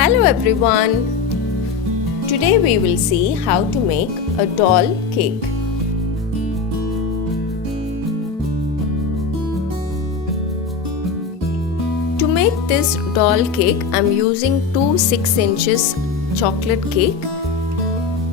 Hello everyone! Today we will see how to make a doll cake. To make this doll cake, I am using two 6 inches chocolate cake.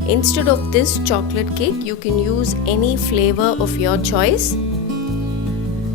Instead of this chocolate cake, you can use any flavor of your choice.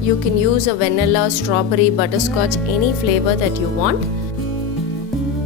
You can use a vanilla, strawberry, butterscotch, any flavor that you want.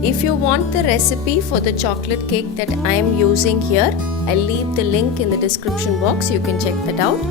If you want the recipe for the chocolate cake that I am using here, I'll leave the link in the description box. You can check that out.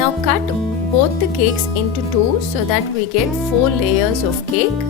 Now cut both the cakes into two so that we get 4 layers of cake.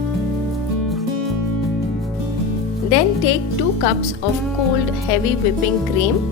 Then take 2 cups of cold heavy whipping cream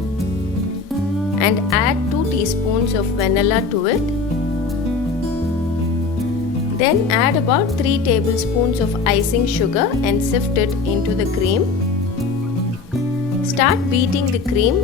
and add 2 teaspoons of vanilla to it. Then add about 3 tablespoons of icing sugar and sift it into the cream. Start beating the cream.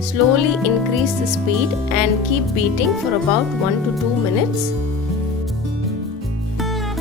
Slowly increase the speed and keep beating for about 1 to 2 minutes.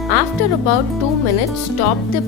After about 2 minutes, stop the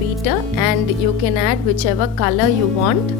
beater and you can add whichever color you want.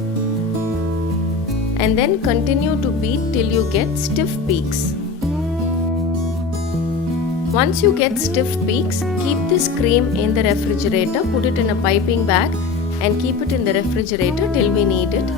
And then continue to beat till you get stiff peaks. Once you get stiff peaks, keep this cream in the refrigerator, put it in a piping bag and keep it in the refrigerator till we need it.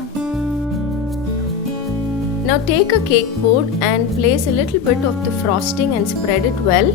Now take a cake board and place a little bit of the frosting and spread it well.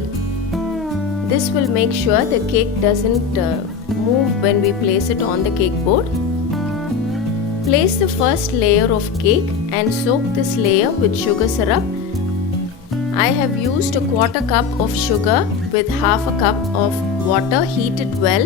This will make sure the cake doesn't move when we place it on the cake board. Place the first layer of cake and soak this layer with sugar syrup. I have used a 1/4 cup of sugar with 1/2 cup of water. Heat it well,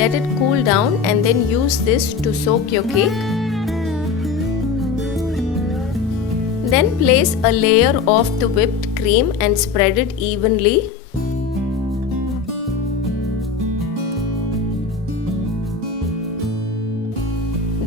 let it cool down and then use this to soak your cake. Then place a layer of the whipped cream and spread it evenly.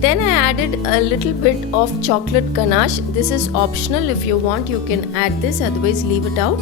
Then I added a little bit of chocolate ganache. This is optional. If you want, you can add this, otherwise leave it out.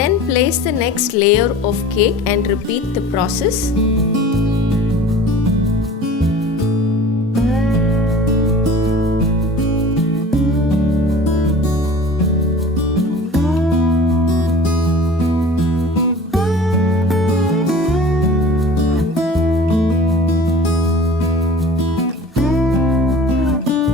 Then place the next layer of cake and repeat the process.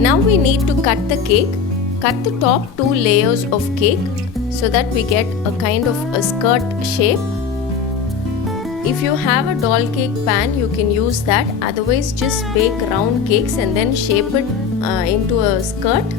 Now we need to cut the cake. Cut the top 2 layers of cake so that we get a kind of a skirt shape. If you have a doll cake pan, you can use that. Otherwise, just bake round cakes and then shape it into a skirt.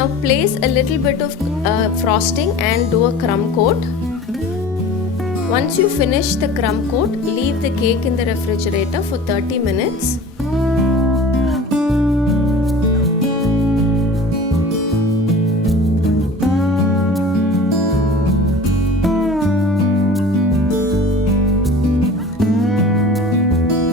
Now place a little bit of frosting and do a crumb coat. Once you finish the crumb coat, leave the cake in the refrigerator for 30 minutes.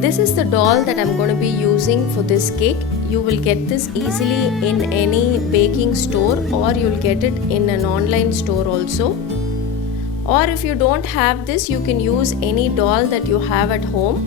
This is the doll that I'm going to be using for this cake. You will get this easily in any baking store, or you'll get it in an online store also. Or if you don't have this, you can use any doll that you have at home.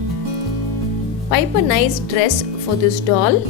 Pipe a nice dress for this doll.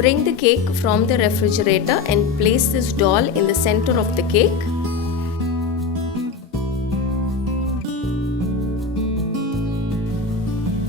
Bring the cake from the refrigerator and place this doll in the center of the cake.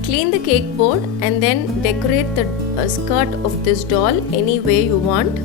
Clean the cake board and then decorate the skirt of this doll any way you want.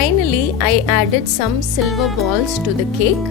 Finally, I added some silver balls to the cake.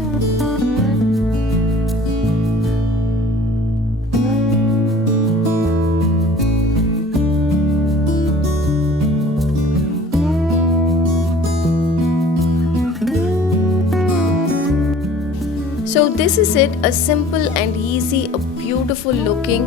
So this is it, a simple and easy, a beautiful looking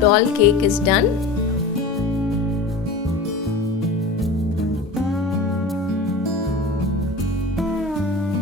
doll cake is done.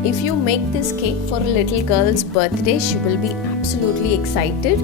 If you make this cake for a little girl's birthday, she will be absolutely excited.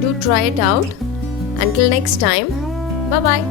Do try it out. Until next time, bye bye.